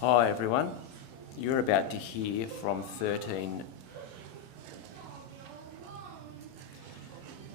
Hi everyone, you're about to hear from 13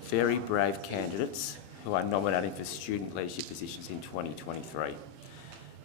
very brave candidates who are nominating for student leadership positions in 2023.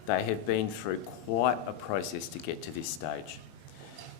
They have been through quite a process to get to this stage.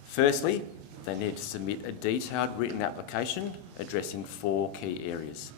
Firstly, they need to submit a detailed written application addressing 4 key areas.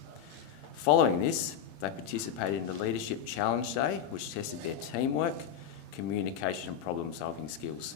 Following this, they participated in the Leadership Challenge Day, which tested their teamwork, communication and problem-solving skills.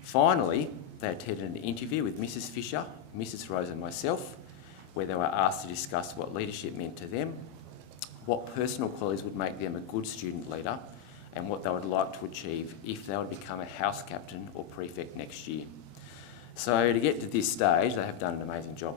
Finally, they attended an interview with Mrs Fisher, Mrs Rose and myself, where they were asked to discuss what leadership meant to them, what personal qualities would make them a good student leader, and what they would like to achieve if they would become a house captain or prefect next year. So to get to this stage, they have done an amazing job.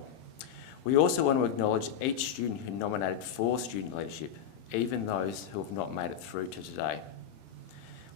We also want to acknowledge each student who nominated for student leadership, even those who have not made it through to today.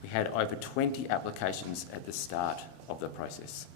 We had over 20 applications at the start of the process.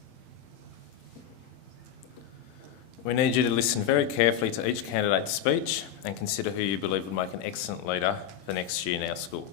We need you to listen very carefully to each candidate's speech and consider who you believe would make an excellent leader for next year in our school.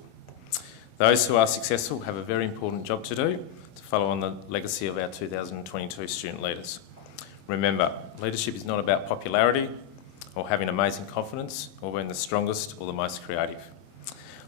Those who are successful have a very important job to do to follow on the legacy of our 2022 student leaders. Remember, leadership is not about popularity or having amazing confidence or being the strongest or the most creative.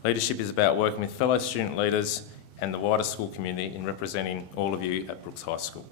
Leadership is about working with fellow student leaders and the wider school community in representing all of you at Brooks High School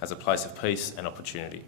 as a place of peace and opportunity.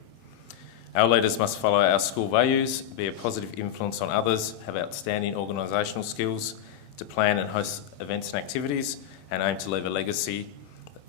Our leaders must follow our school values, be a positive influence on others, have outstanding organisational skills, to plan and host events and activities, and aim to leave a legacy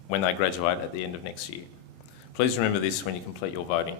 when they graduate at the end of next year. Please remember this when you complete your voting.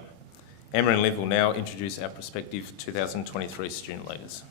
Emma and Liv will now introduce our prospective 2023 student leaders.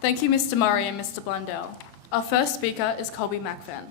Thank you, Mr. Murray and Mr. Blundell. Our first speaker is Cody McHenry.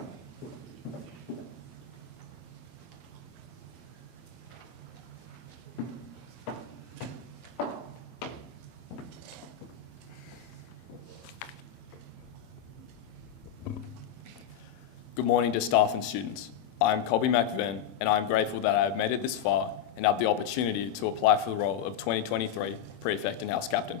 Good morning to staff and students. I am Cody McHenry and I am grateful that I have made it this far and have the opportunity to apply for the role of 2023 Prefect and House Captain.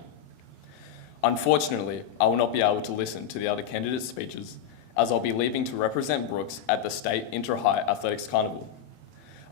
Unfortunately, I will not be able to listen to the other candidates' speeches as I'll be leaving to represent Brooks at the State Inter-High Athletics Carnival.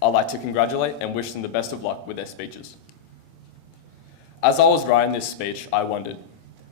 I'd like to congratulate and wish them the best of luck with their speeches. As I was writing this speech, I wondered,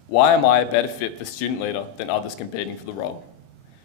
why am I a better fit for student leader than others competing for the role?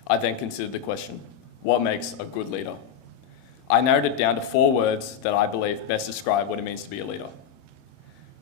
I then considered the question, what makes a good leader? I narrowed it down to 4 words that I believe best describe what it means to be a leader.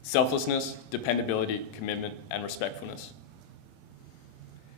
Selflessness, dependability, commitment, and respectfulness.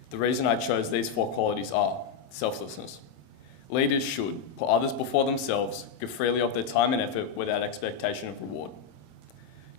The reason I chose these 4 qualities are selflessness. Leaders should put others before themselves, give freely of their time and effort without expectation of reward.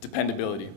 Dependability.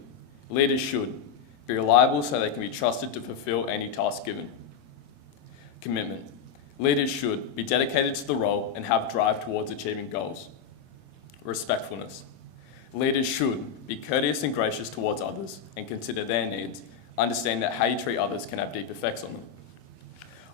Leaders should be reliable so they can be trusted to fulfill any task given. Commitment. Leaders should be dedicated to the role and have drive towards achieving goals. Respectfulness. Leaders should be courteous and gracious towards others and consider their needs, understanding that how you treat others can have deep effects on them.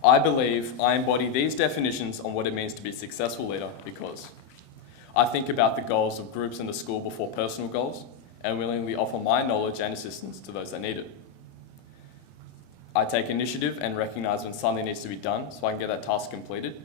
I believe I embody these definitions on what it means to be a successful leader because I think about the goals of groups in the school before personal goals and willingly offer my knowledge and assistance to those that need it. I take initiative and recognise when something needs to be done so I can get that task completed.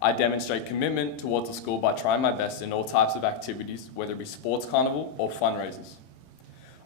I demonstrate commitment towards the school by trying my best in all types of activities, whether it be sports carnival or fundraisers.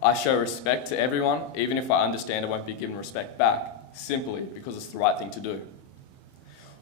I show respect to everyone, even if I understand I won't be given respect back, simply because it's the right thing to do.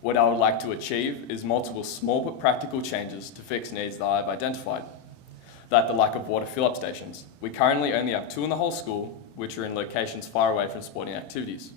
What I would like to achieve is multiple small but practical changes to fix needs that I've identified. Like the lack of water fill-up stations. We currently only have 2 in the whole school, which are in locations far away from sporting activities.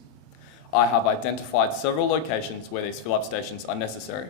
I have identified several locations where these fill-up stations are necessary.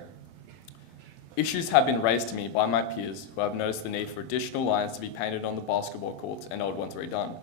Issues have been raised to me by my peers who have noticed the need for additional lines to be painted on the basketball courts and old ones redone.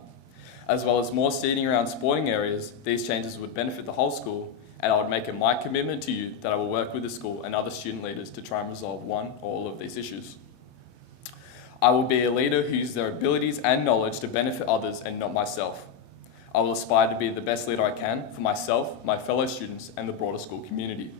As well as more seating around sporting areas, these changes would benefit the whole school and I would make it my commitment to you that I will work with the school and other student leaders to try and resolve one or all of these issues. I will be a leader who uses their abilities and knowledge to benefit others and not myself. I will aspire to be the best leader I can for myself, my fellow students, and the broader school community.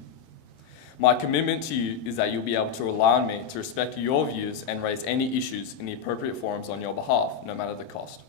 My commitment to you is that you'll be able to rely on me to respect your views and raise any issues in the appropriate forums on your behalf, no matter the cost.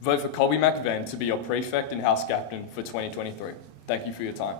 Vote for Colby McVen to be your prefect and house captain for 2023. Thank you for your time.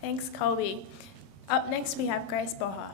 Thanks, Colby. Up next, we have Grace Boha.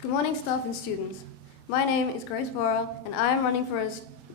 Good morning, staff and students. My name is Grace Bora, and I am running for a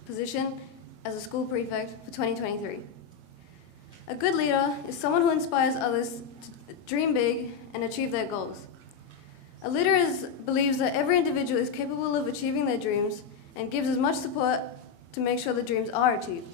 position as a school prefect for 2023. A good leader is someone who inspires others to dream big and achieve their goals. A leader believes that every individual is capable of achieving their dreams and gives as much support to make sure the dreams are achieved.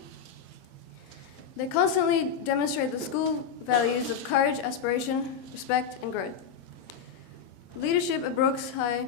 They constantly demonstrate the school values of courage, aspiration, respect, and growth. Leadership at Brooks High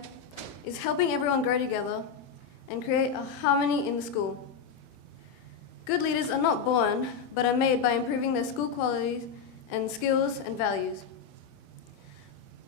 is helping everyone grow together and create a harmony in the school. Good leaders are not born, but are made by improving their school qualities and skills and values.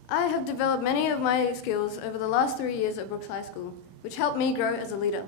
I have developed many of my skills over the last 3 years at Brooks High School, which helped me grow as a leader.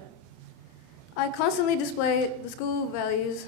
I constantly display the school values,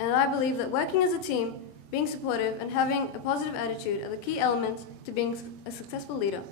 and I believe that working as a team, being supportive, and having a positive attitude are the key elements to being a successful leader.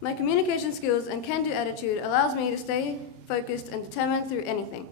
My communication skills and can-do attitude allows me to stay focused and determined through anything.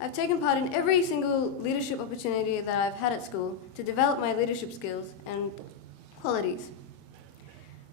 I've taken part in every single leadership opportunity that I've had at school to develop my leadership skills and qualities.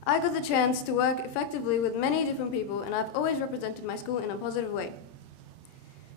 I got the chance to work effectively with many different people, and I've always represented my school in a positive way.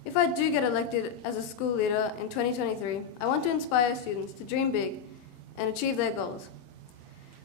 If I do get elected as a school leader in 2023, I want to inspire students to dream big and achieve their goals.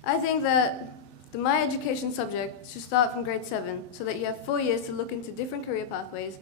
I think that the My Education subject should start from grade 7 so that you have 4 years to look into different career pathways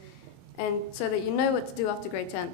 and so that you know what to do after grade 10.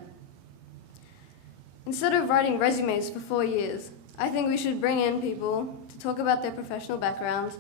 Instead of writing resumes for 4 years, I think we should bring in people to talk about their professional backgrounds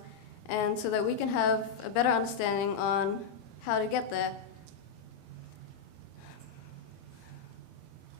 and so that we can have a better understanding on how to get there.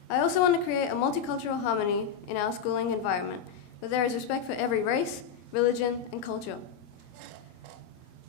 I also want to create a multicultural harmony in our schooling environment, where there is respect for every race, religion, and culture.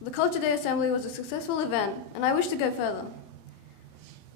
The Culture Day Assembly was a successful event, and I wish to go further.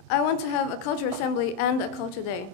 I want to have a culture assembly and a culture day,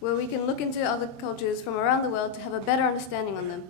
where we can look into other cultures from around the world to have a better understanding on them.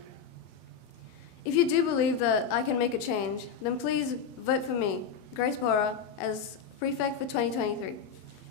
If you do believe that I can make a change, then please vote for me, Grace Bora, as prefect for 2023.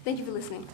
Thank you for listening.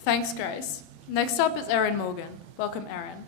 Thanks, Grace. Next up is Erin Morgan. Welcome, Erin.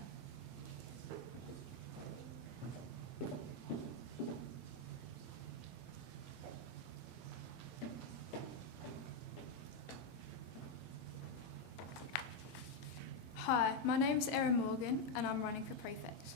Hi, my name's Erin Morgan and I'm running for prefect.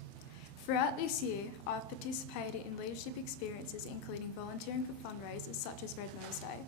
Throughout this year, I've participated in leadership experiences including volunteering for fundraisers such as Red Nose Day,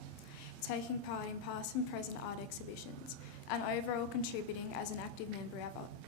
taking part in past and present art exhibitions, and overall contributing as an active member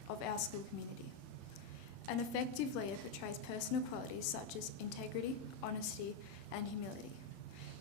of our school community. An effective leader portrays personal qualities such as integrity, honesty, and humility.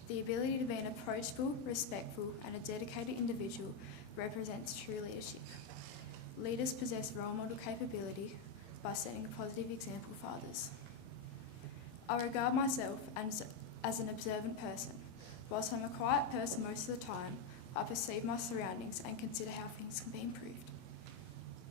The ability to be an approachable, respectful, and a dedicated individual represents true leadership. Leaders possess role model capability by setting a positive example for others. I regard myself as an observant person. Whilst I'm a quiet person most of the time, I perceive my surroundings and consider how things can be improved.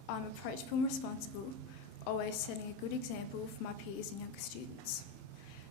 I'm approachable and responsible, always setting a good example for my peers and younger students.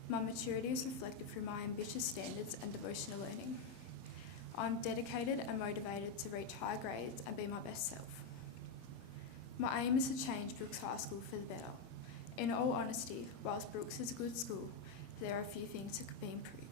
My maturity is reflected through my ambitious standards and devotion to learning. I'm dedicated and motivated to reach high grades and be my best self. My aim is to change Brooks High School for the better. In all honesty, whilst Brooks is a good school, there are a few things that could be improved.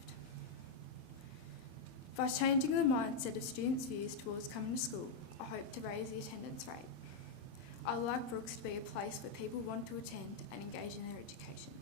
By changing the mindset of students' views towards coming to school, I hope to raise the attendance rate. I'd like Brooks to be a place where people want to attend and engage in their education.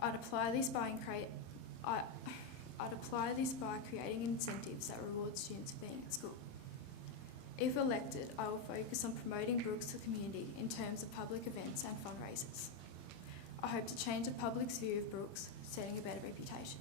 I'd apply this by creating incentives that reward students for being at school. If elected, I will focus on promoting Brooks to the community in terms of public events and fundraisers. I hope to change the public's view of Brooks, setting a better reputation.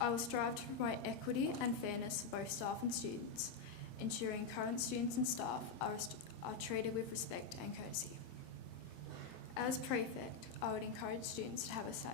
I will strive to promote equity and fairness for both staff and students, ensuring current students and staff are treated with respect and courtesy. As prefect, I would encourage students to have a say.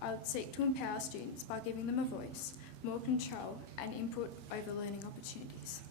I would seek to empower students by giving them a voice, more control and input over learning opportunities.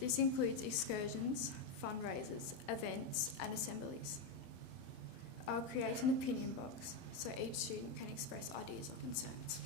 This includes excursions, fundraisers, events and assemblies. I will create an opinion box so each student can express ideas or concerns.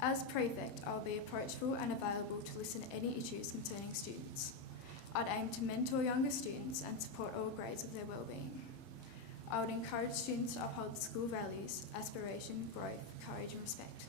As prefect, I will be approachable and available to listen to any issues concerning students. I'd aim to mentor younger students and support all grades of their wellbeing. I would encourage students to uphold the school values, aspiration, growth, courage and respect.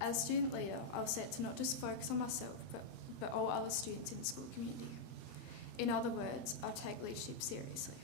As student leader, I will set to not just focus on myself, but all other students in the school community. In other words, I'll take leadership seriously.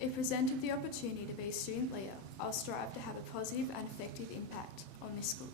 If presented the opportunity to be a student leader, I'll strive to have a positive and effective impact on this school.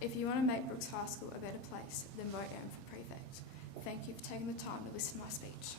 If you want to make Brooks High School a better place, then vote Erin for prefect. Thank you for taking the time to listen to my speech.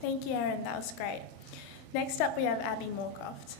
Thank you, Erin. That was great. Next up, we have Abby Morecroft.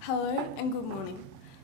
Hello and good morning.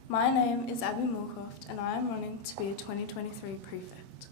My name is Abby Morecroft and I am running to be a 2023 prefect.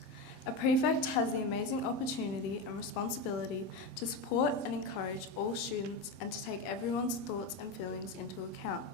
A prefect has the amazing opportunity and responsibility to support and encourage all students and to take everyone's thoughts and feelings into account.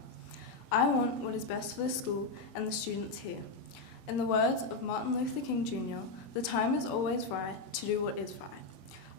I want what is best for the school and the students here. In the words of Martin Luther King Jr., the time is always right to do what is right.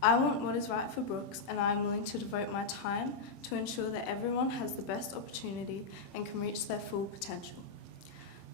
I want what is right for Brooks and I am willing to devote my time to ensure that everyone has the best opportunity and can reach their full potential.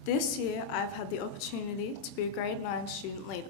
This year I have had the opportunity to be a grade 9 student leader.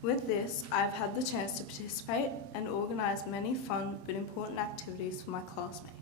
With this, I have had the chance to participate and organise many fun but important activities for my classmates.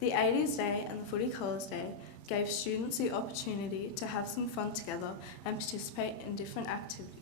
The 80s Day and the Footy Colours Day gave students the opportunity to have some fun together and participate in different activities.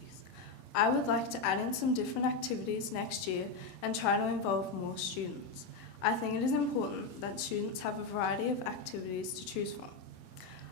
I would like to add in some different activities next year and try to involve more students. I think it is important that students have a variety of activities to choose from.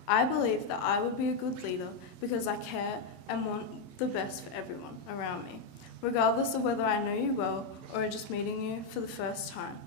I believe that I would be a good leader because I care and want the best for everyone around me, regardless of whether I know you well or are just meeting you for the first time.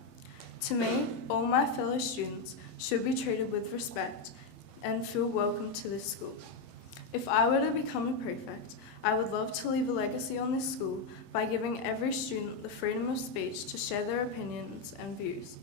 To me, all my fellow students should be treated with respect and feel welcome to this school. If I were to become a prefect, I would love to leave a legacy on this school by giving every student the freedom of speech to share their opinions and views.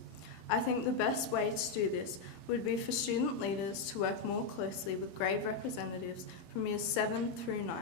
I think the best way to do this would be for student leaders to work more closely with grade representatives from years 7 through 9.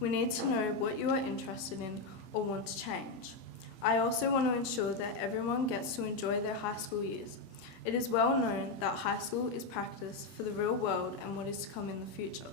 We need to know what you are interested in or want to change. I also want to ensure that everyone gets to enjoy their high school years. It is well known that high school is practice for the real world and what is to come in the future.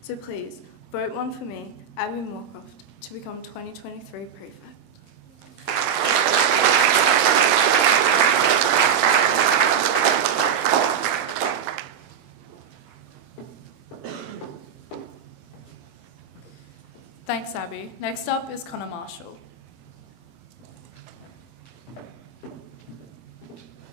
So please, vote one for me, Abby Morecroft, to become 2023 prefect. Thanks, Abby. Next up is Connor Marshall.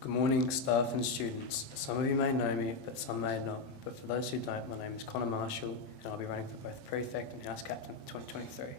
Good morning, staff and students. Some of you may know me, but some may not. But for those who don't, my name is Connor Marshall, and I'll be running for both Prefect and House Captain for 2023.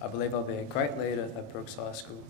I believe I'll be a great leader at Brooks High School.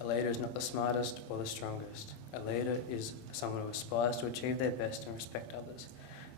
A leader is not the smartest or the strongest. A leader is someone who aspires to achieve their best and respect others.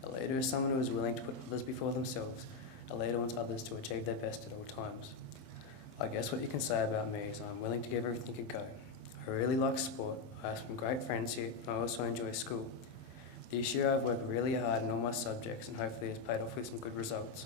A leader is someone who is willing to put others before themselves. A leader wants others to achieve their best at all times. I guess what you can say about me is I'm willing to give everything a go. I really like sport, I have some great friends here, and I also enjoy school. This year I've worked really hard in all my subjects and hopefully it's paid off with some good results.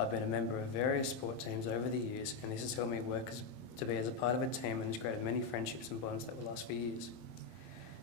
I've been a member of various sport teams over the years, and this has helped me work to be as a part of a team and has created many friendships and bonds that will last for years.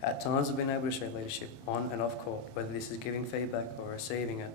At times I've been able to show leadership on and off court, whether this is giving feedback or receiving it.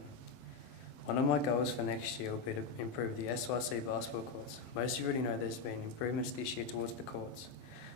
One of my goals for next year will be to improve the SYC basketball courts. Most of you already know there's been improvements this year towards the courts.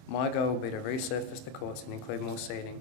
My goal will be to resurface the courts and include more seating.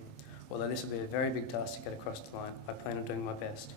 Although this will be a very big task to get across the line, I plan on doing my best.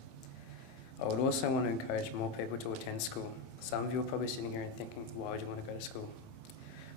I would also want to encourage more people to attend school. Some of you are probably sitting here and thinking, why would you want to go to school?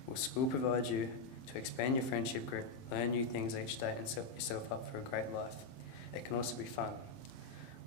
Well, school provides you to expand your friendship group, learn new things each day and set yourself up for a great life. It can also be fun.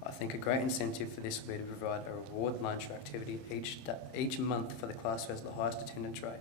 I think a great incentive for this will be to provide a reward lunch or activity each month for the class who has the highest attendance rate.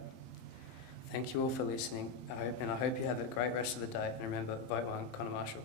Thank you all for listening, I hope you have a great rest of the day, and remember, vote 1, Connor Marshall.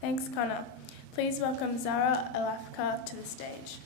Thanks, Connor. Please welcome Zara Alafka to the stage.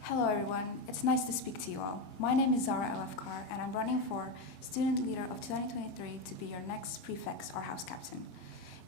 Hello everyone, it's nice to speak to you all. My name is Zara Alafkar and I'm running for Student Leader of 2023 to be your next prefect or house captain.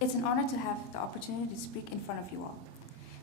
It's an honor to have the opportunity to speak in front of you all.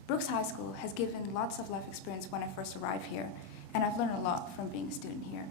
Brooks High School has given lots of life experience when I first arrived here, and I've learned a lot from being a student here.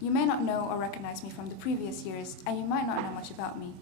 You may not know or recognize me from the previous years, and you might not know much about me,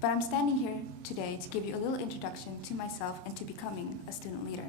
but I'm standing here today to give you a little introduction to myself and to becoming a student leader.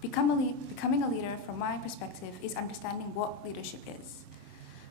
Becoming a leader, from my perspective, is understanding what leadership is.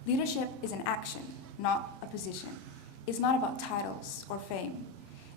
Leadership is an action, not a position. It's not about titles or fame.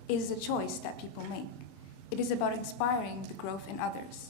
It is a choice that people make. It is about inspiring the growth in others.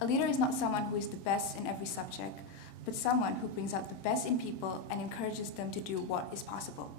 A leader is not someone who is the best in every subject, but someone who brings out the best in people and encourages them to do what is possible.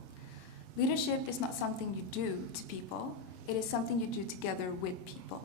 Leadership is not something you do to people, it is something you do together with people.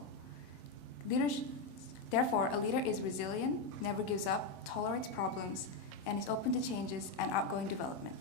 Therefore, a leader is resilient, never gives up, tolerates problems, and is open to changes and outgoing development.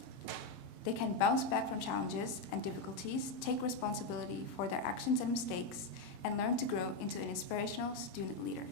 They can bounce back from challenges and difficulties, take responsibility for their actions and mistakes, and learn to grow into an inspirational student leader.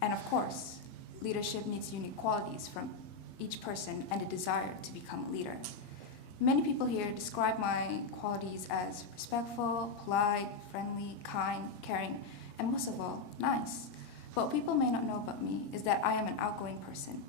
And of course, leadership needs unique qualities from each person and a desire to become a leader. Many people here describe my qualities as respectful, polite, friendly, kind, caring, and most of all, nice. What people may not know about me is that I am an outgoing person.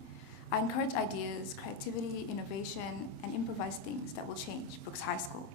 I encourage ideas, creativity, innovation, and improvise things that will change Brooks High School.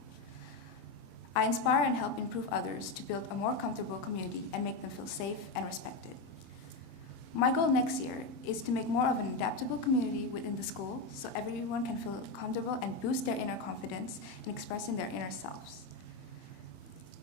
I inspire and help improve others to build a more comfortable community and make them feel safe and respected. My goal next year is to make more of an adaptable community within the school so everyone can feel comfortable and boost their inner confidence in expressing their inner selves.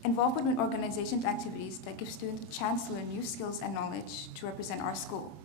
Involvement with organizations and activities that give students a chance to learn new skills and knowledge to represent our school.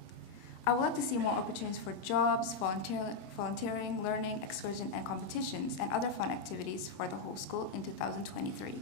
I would like to see more opportunities for jobs, volunteering, learning, excursion, and competitions, and other fun activities for the whole school in 2023.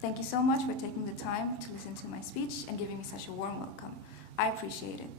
Thank you so much for taking the time to listen to my speech and giving me such a warm welcome. I appreciate it.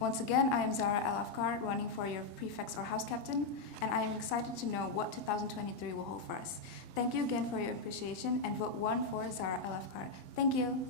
Once again, I am Zara Alafkar, running for your prefect or house captain, and I am excited to know what 2023 will hold for us. Thank you again for your appreciation, and vote 1 for Zara Alafkar. Thank you.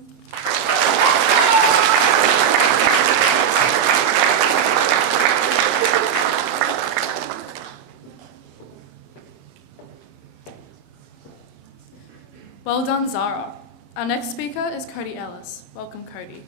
Well done, Zara. Our next speaker is Cody Ellis. Welcome, Cody.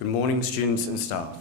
Good morning, students and staff.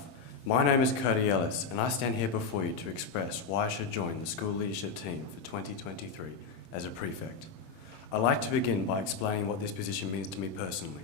My name is Cody Ellis, and I stand here before you to express why I should join the school leadership team for 2023 as a prefect. I'd like to begin by explaining what this position means to me personally.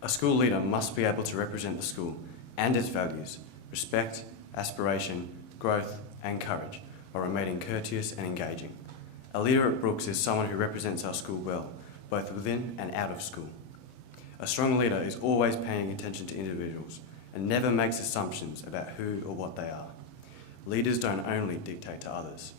A school leader must be able to represent the school and its values, respect, aspiration, growth, and courage, while remaining courteous and engaging. A leader at Brooks is someone who represents our school well, both within and out of school. A strong leader is always paying attention to individuals and never makes assumptions about who or what they are. Leaders don't only dictate to others.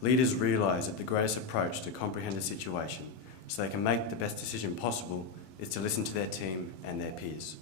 Leaders realise that the greatest approach to comprehend a situation so they can make the best decision possible is to listen to their team and their peers.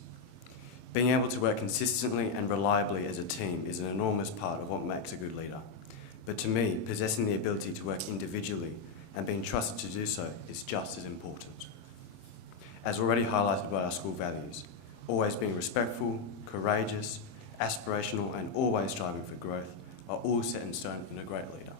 Being able to work consistently and reliably as a team is an enormous part of what makes a good leader. But to me, possessing the ability to work individually and being trusted to do so is just as important. As already highlighted by our school values, always being respectful, courageous, aspirational and always striving for growth are all set in stone in a great leader.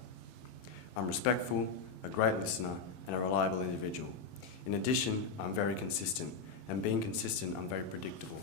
I'm respectful, a great listener and a reliable individual. In addition, I'm very consistent, and being consistent, I'm very predictable.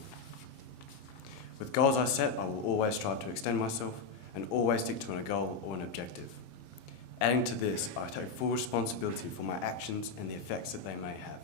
With goals I set, I will always strive to extend myself and always stick to a goal or an objective. Adding to this, I take full responsibility for my actions and the effects that they may have.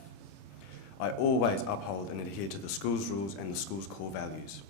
I always uphold and adhere to the school's rules and the school's core values.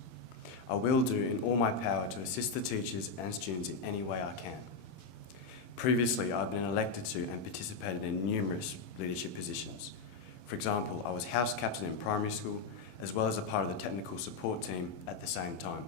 I will do in all my power to assist the teachers and students in any way I can. Previously, I've been elected to and participated in numerous leadership positions. For example, I was house captain in primary school, as well as a part of the technical support team at the same time.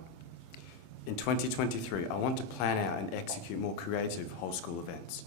In 2023, I want to plan out and execute more creative whole school events,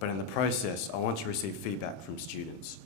but in the process, I want to receive feedback from students.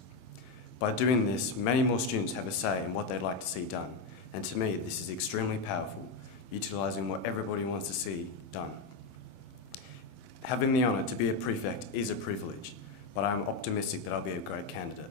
By doing this, many more students have a say in what they'd like to see done, and to me, this is extremely powerful, utilising what everybody wants to see done. Having the honour to be a prefect is a privilege, but I am optimistic that I'll be a great candidate.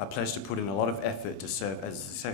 I pledge to put in a lot of effort to serve as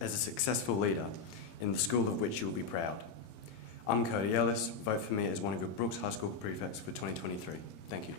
a successful leader in the school of which you will be proud. I'm Cody Ellis. Vote for me as one of your Brooks High School prefects for 2023. Thank you.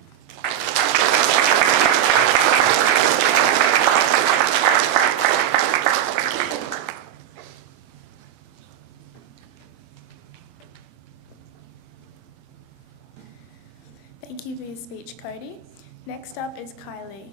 Thank you for your speech, Cody. Next up is Kylie.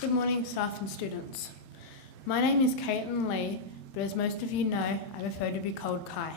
Good morning, staff and students. My name is Caitlin Lee, but as most of you know, I prefer to be called Kai.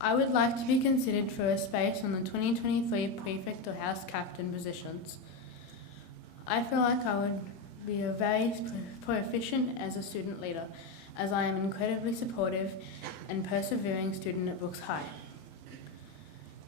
I would like to be considered for a space on the 2023 prefect or house captain positions. I feel like I would be a very proficient as a student leader, as I am an incredibly supportive and persevering student at Brooks High.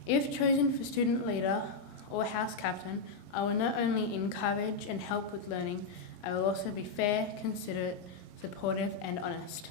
If chosen for student leader or house captain, I will not only encourage and help with learning, I will also be fair, considerate, supportive and honest.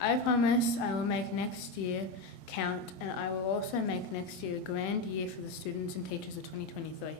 I promise I will make next year count, and I will also make next year a grand year for the students and teachers of 2023.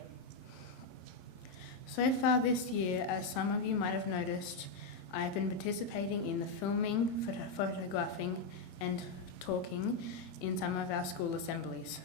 So far this year, as some of you might have noticed, I have been participating in the filming, photographing and talking in some of our school assemblies.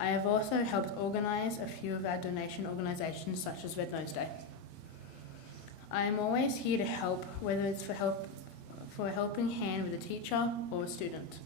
I have also helped organise a few of our donation organisations such as Red Nose Day. I am always here to help, whether it's for a helping hand with a teacher or a student.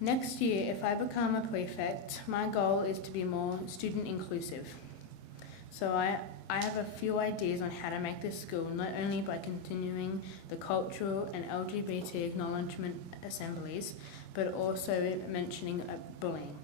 Next year, if I become a prefect, my goal is to be more student inclusive. So I have a few ideas on how to make this school, not only by continuing the cultural and LGBT acknowledgement assemblies, but also mentioning bullying.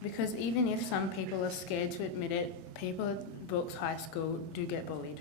Because even if some people are scared to admit it, people at Brooks High School do get bullied.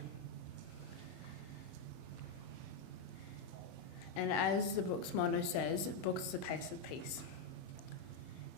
And as the Brooks motto says, Brooks is a place of peace.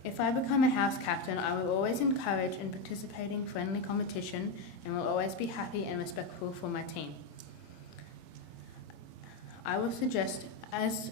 If I become a house captain, I will always encourage and participate in friendly competition and will always be happy and respectful for my team. I will suggest, as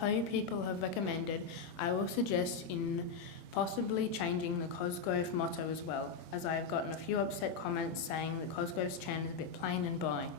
few people have recommended, I will suggest in possibly changing the Cosgrove motto as well, as I have gotten a few upset comments saying that Cosgrove's chant is a bit plain and boring.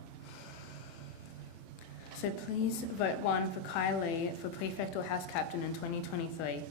So please vote 1 for Kai Lee for prefect or house captain in 2023,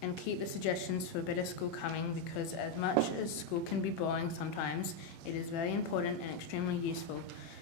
and keep the suggestions for a better school coming, because as much as school can be boring sometimes, it is very important and extremely useful.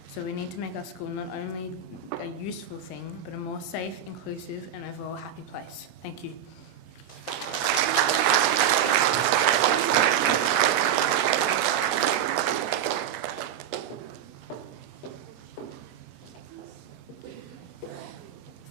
So we need to make our school not only a useful thing, but a more safe, inclusive and overall happy place. Thank you.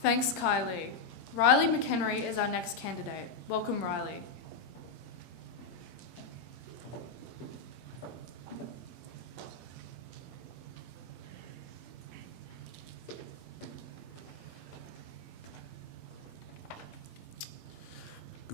Thanks, Kylie. Rylee McHenry is our next candidate. Welcome, Rylee.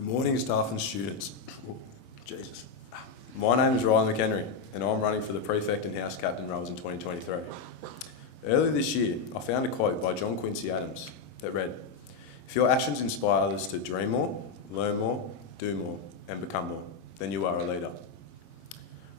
Good morning, staff and students. Oh, Jesus. My name is Rylee McHenry, and I'm running for the Prefect and House Captain roles in 2023. Earlier this year, I found a quote by John Quincy Adams that read, "If your actions inspire others to dream more, learn more, do more, and become more, then you are a leader."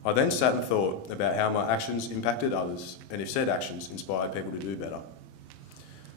I then sat and thought about how my actions impacted others, and if said actions inspired people to do better.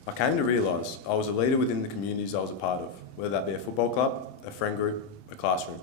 I came to realise I was a leader within the communities I was a part of, whether that be a football club, a friend group, a classroom.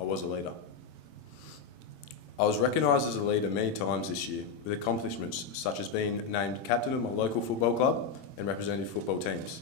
I was a leader. I was recognised as a leader many times this year, with accomplishments such as being named captain of my local football club and representing football teams.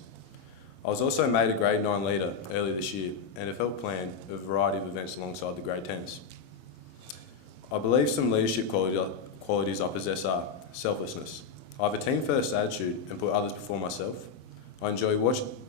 I was also made a Grade 9 leader earlier this year and have helped plan a variety of events alongside the Grade 10s. I believe some leadership qualities I possess are selflessness. I have a team-first attitude and put others before myself. I enjoy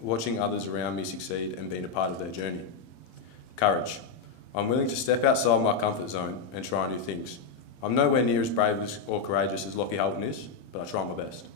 watching others around me succeed and being a part of their journey. Courage. I'm willing to step outside my comfort zone and try new things. I'm nowhere near as brave or courageous as Lockie Holton is, but I try my best.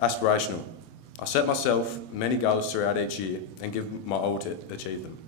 Aspirational. I set myself many goals throughout each year and give my all to achieve them.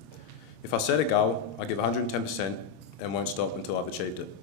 If I set a goal, I give 110% and won't stop until I've achieved it.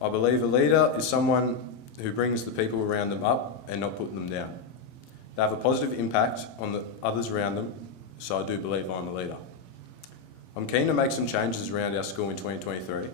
I believe a leader is someone who brings the people around them up and not put them down. They have a positive impact on the others around them, so I do believe I'm a leader. I'm keen to make some changes around our school in 2023.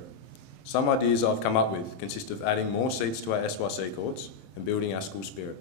Some ideas I've come up with consist of adding more seats to our SYC courts and building our school spirit,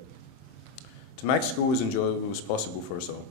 to make school as enjoyable as possible for us all.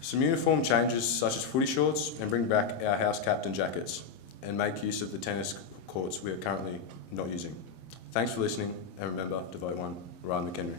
Some uniform changes such as footy shorts and bring back our house captain jackets and make use of the tennis courts we are currently not using. Thanks for listening, and remember to vote one, Rylee McHenry.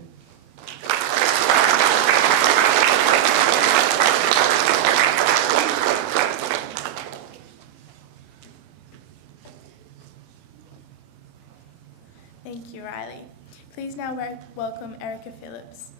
Thank you, Rylee. Please now welcome Erika Phillips.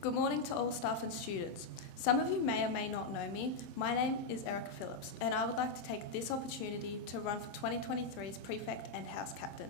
Good morning to all staff and students. Some of you may or may not know me. My name is Erika Phillips, and I would like to take this opportunity to run for 2023's Prefect and House Captain.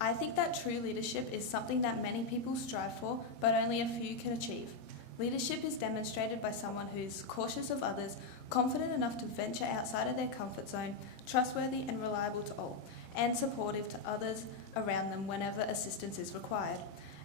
I think that true leadership is something that many people strive for, but only a few can achieve. Leadership is demonstrated by someone who is cautious of others, confident enough to venture outside of their comfort zone, trustworthy and reliable to all, and supportive to others around them whenever assistance is required.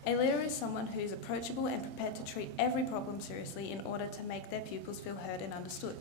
A leader is someone who is approachable and prepared to treat every problem seriously in order to make their pupils feel heard and understood.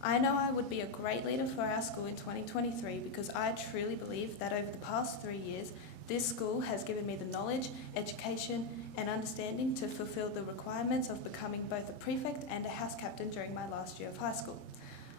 I know I would be a great leader for our school in 2023 because I truly believe that over the past 3 years, this school has given me the knowledge, education, and understanding to fulfill the requirements of becoming both a prefect and a house captain during my last year of high school.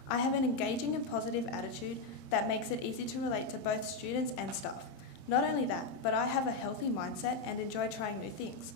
I have an engaging and positive attitude that makes it easy to relate to both students and staff. Not only that, but I have a healthy mindset and enjoy trying new things.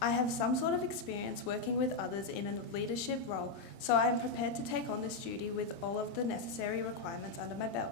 I have some sort of experience working with others in a leadership role, so I am prepared to take on this duty with all of the necessary requirements under my belt.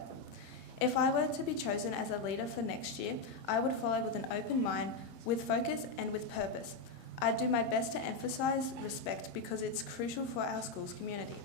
If I were to be chosen as a leader for next year, I would follow with an open mind, with focus and with purpose. I'd do my best to emphasise respect because it's crucial for our school's community.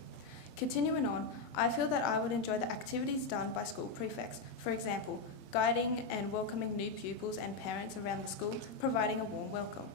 Continuing on, I feel that I would enjoy the activities done by school prefects, for example, guiding and welcoming new pupils and parents around the school, providing a warm welcome.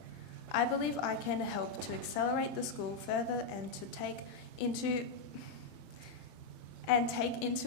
I believe I can help to accelerate the school further and to take into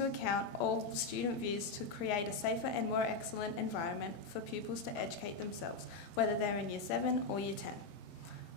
account all student views to create a safer and more excellent environment for pupils to educate themselves, whether they're in Year 7 or Year 10.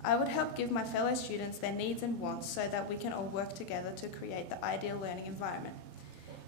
I would help give my fellow students their needs and wants so that we can all work together to create the ideal learning environment.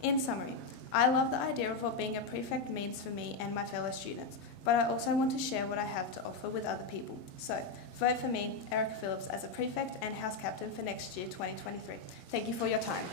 In summary, I love the idea of what being a prefect means for me and my fellow students, but I also want to share what I have to offer with other people. So, vote for me, Erika Phillips, as a prefect and house captain for next year, 2023. Thank you for your time.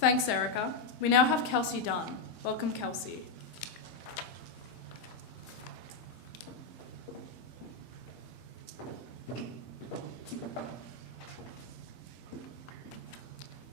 Thanks, Erika. We now have Kelsey Dunn. Welcome, Kelsey.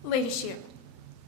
Leadership.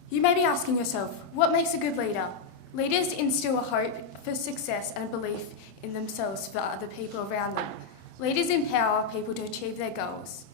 You may be asking yourself, what makes a good leader? Leaders instill a hope for success and a belief in themselves for other people around them. Leaders empower people to achieve their goals.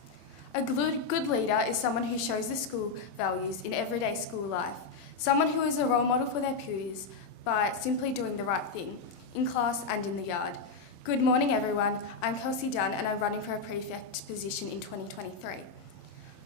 A good leader is someone who shows the school values in everyday school life, someone who is a role model for their peers by simply doing the right thing, in class and in the yard. Good morning everyone, I'm Kelsey Dunn and I'm running for a prefect position in 2023.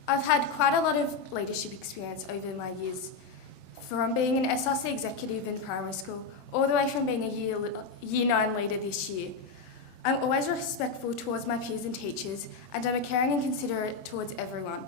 I've had quite a lot of leadership experience over my years, from being an SRC executive in primary school, all the way from being a year 9 leader this year. I'm always respectful towards my peers and teachers, and I'm a caring and considerate towards everyone.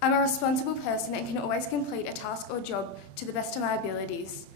I'm a responsible person and can always complete a task or job to the best of my abilities.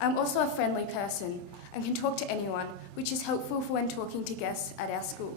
I'm also a friendly person and can talk to anyone, which is helpful for when talking to guests at our school.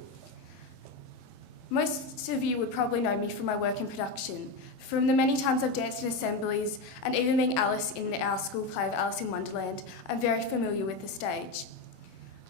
Most of you would probably know me from my work in production, from the many times I've danced in assemblies, and even being Alice in our school play of Alice in Wonderland. I'm very familiar with the stage.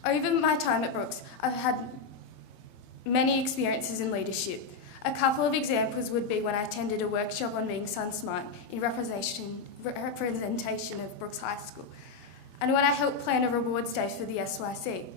Over my time at Brooks, I've had many experiences in leadership. A couple of examples would be when I attended a workshop on being Sun Smart in representation of Brooks High School, and when I helped plan a rewards day for the SYC.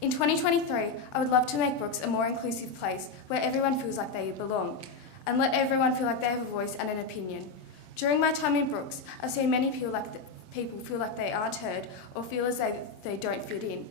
In 2023, I would love to make Brooks a more inclusive place where everyone feels like they belong, and let everyone feel like they have a voice and an opinion. During my time in Brooks, I've seen many people feel like they aren't heard or feel as though they don't fit in,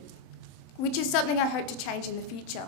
which is something I hope to change in the future.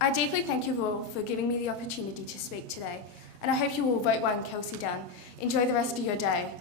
I deeply thank you all for giving me the opportunity to speak today, and I hope you all vote one Kelsey Dunn. Enjoy the rest of your day.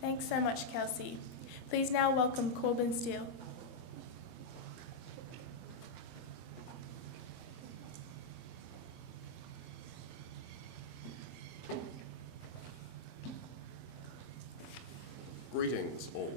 Thanks so much, Kelsey. Please now welcome Corbin Steel. Greetings all.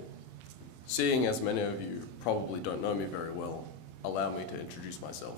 Seeing as many of you probably don't know me very well, allow me to introduce myself.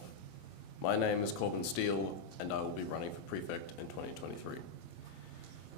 My name is Corbin Steel and I will be running for prefect in 2023.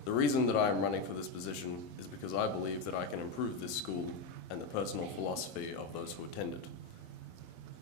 The reason that I am running for this position is because I believe that I can improve this school and the personal philosophy of those who attend it.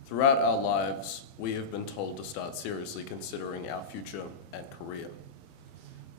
Throughout our lives, we have been told to start seriously considering our future and career.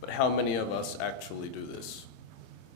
But how many of us actually do this?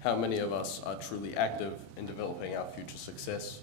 How many of us are truly active in developing our future success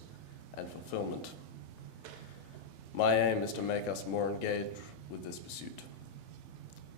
and fulfillment? My aim is to make us more engaged with this pursuit.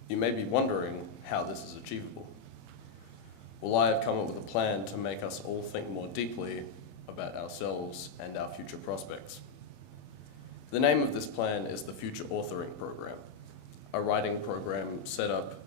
You may be wondering how this is achievable. Well, I have come up with a plan to make us all think more deeply about ourselves and our future prospects. The name of this plan is the Future Authoring Program, a writing program set up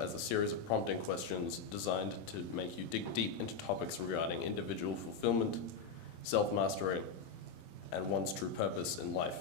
as a series of prompting questions designed to make you dig deep into topics regarding individual fulfillment, self-mastery, and one's true purpose in life.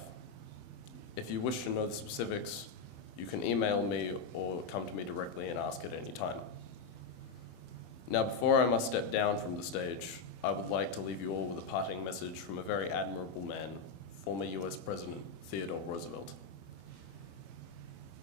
If you wish to know the specifics, you can email me or come to me directly and ask at any time. Now, before I must step down from the stage, I would like to leave you all with a parting message from a very admirable man, former US President Theodore Roosevelt.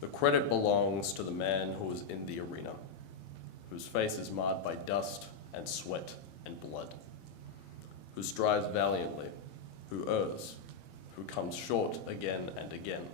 The credit belongs to the man who is in the arena, whose face is marred by dust and sweat and blood, who strives valiantly, who errs, who comes short again and again.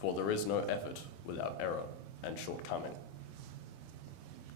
For there is no effort without error and shortcoming.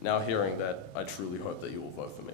Now hearing that, I truly hope that you will vote for me.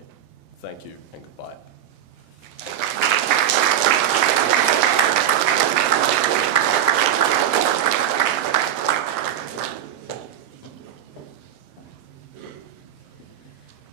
Thank you and goodbye.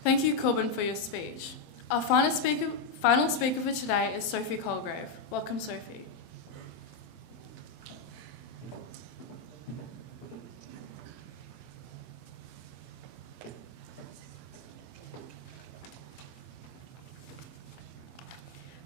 Thank you, Corbin, for your speech. Our final speaker for today is Sophie Colgrave. Welcome, Sophie.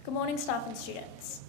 Good morning, staff and students.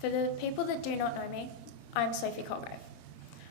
For the people that do not know me, I'm Sophie Colgrave.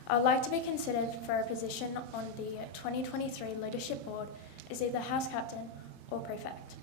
I would like to be considered for a position on the 2023 Leadership Board as either House Captain or Prefect.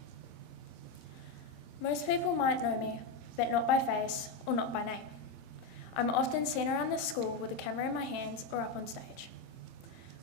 Most people might know me, but not by face or not by name. I'm often seen around the school with a camera in my hands or up on stage.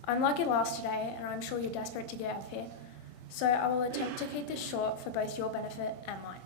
I'm lucky last today, and I'm sure you're desperate to get out of here, so I will attempt to keep this short for both your benefit and mine.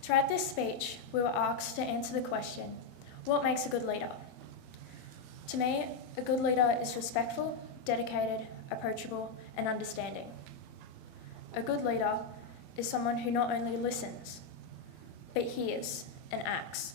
Throughout this speech, we were asked to answer the question, what makes a good leader? To me, a good leader is respectful, dedicated, approachable, and understanding. A good leader is someone who not only listens, but hears and acts.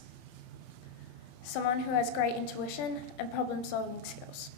Someone who has great intuition and problem-solving skills.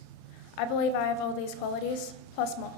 I believe I have all these qualities, plus more.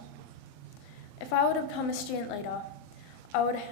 If I were to become a student leader, I would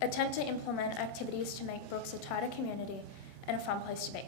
attempt to implement activities to make Brooks a tighter community and a fun place to be,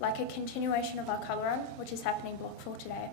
like a continuation of our colour run, which is happening block 4 today,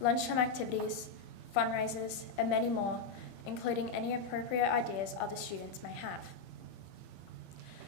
lunchtime activities, fundraisers, and many more, including any appropriate ideas other students may have.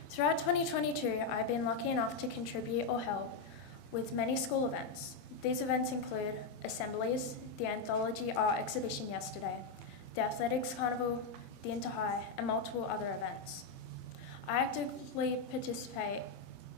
Throughout 2022, I've been lucky enough to contribute or help with many school events. These events include assemblies, the Anthology Art Exhibition yesterday, the Athletics Carnival, the Inter-High, and multiple other events. I actively participate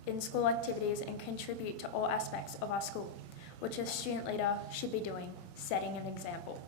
in school activities and contribute to all aspects of our school, which a student leader should be doing, setting an example.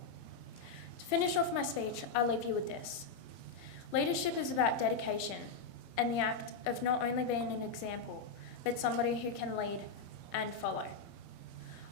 To finish off my speech, I'll leave you with this. Leadership is about dedication and the act of not only being an example, but somebody who can lead and follow.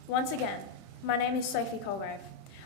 Once again, my name is Sophie Colgrave.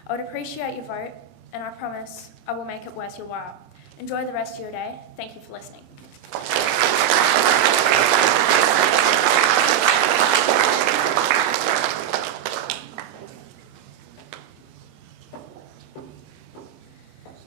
I would appreciate your vote, and I promise I will make it worth your while. Enjoy the rest of your day. Thank you for listening.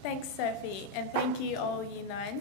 Thanks, Sophie, and thank you all Year 9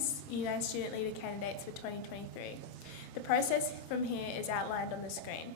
Student Leader candidates for 2023. The process from here is outlined on the screen.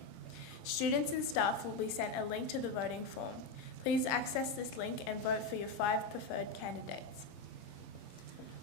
Students and staff will be sent a link to the voting form. Please access this link and vote for your 5 preferred candidates.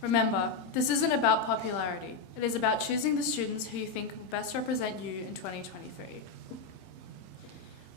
Remember, this isn't about popularity. It is about choosing the students who you think will best represent you in 2023.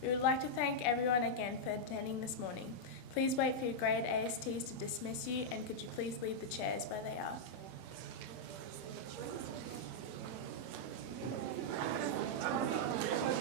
We would like to thank everyone again for attending this morning. Please wait for your grade ASTs to dismiss you, and could you please leave the chairs where they are.